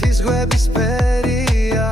სამხრეთის ზღვების ფერია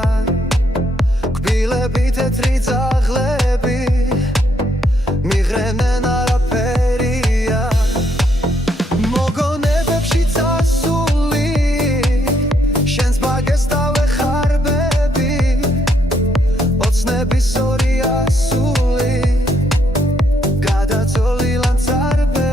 კბილები თეთრი ძაღლები მიღრენენ არაფერია მოგონებებში წასული შენს ბაგეს დავეხარბები ოცნების ორი ასული გადაწოლი ლანცარბები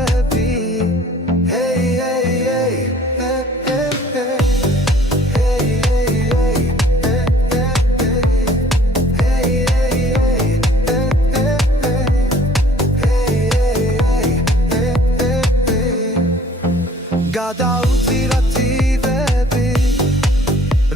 გადაუწირათივები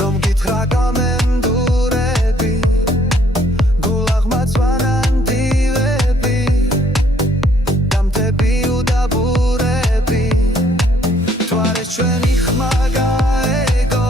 რომ გითხრა გამენდურები გულაღმა წვანანდივები დამტები უდაბურები თვარეს ჩვენი ხმა გაეგო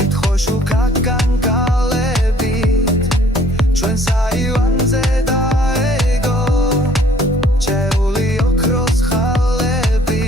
თითქოს უკაკან გალებით ჩვენ საივანზე დაეგო ჩეული ოქროს ხალები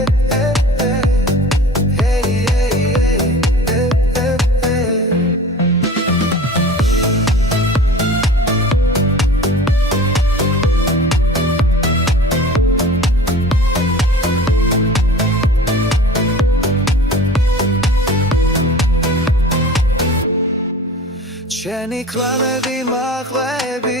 შენი კლამები მაღლები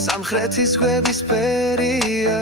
სამხრეთის ზღვების ფერია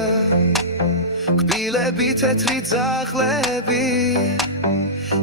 კბილები თეთრი ძაღლები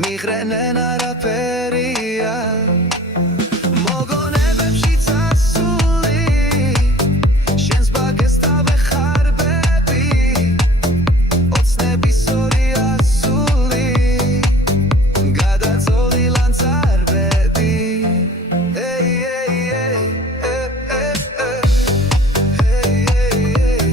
მიღრენენ არაფერია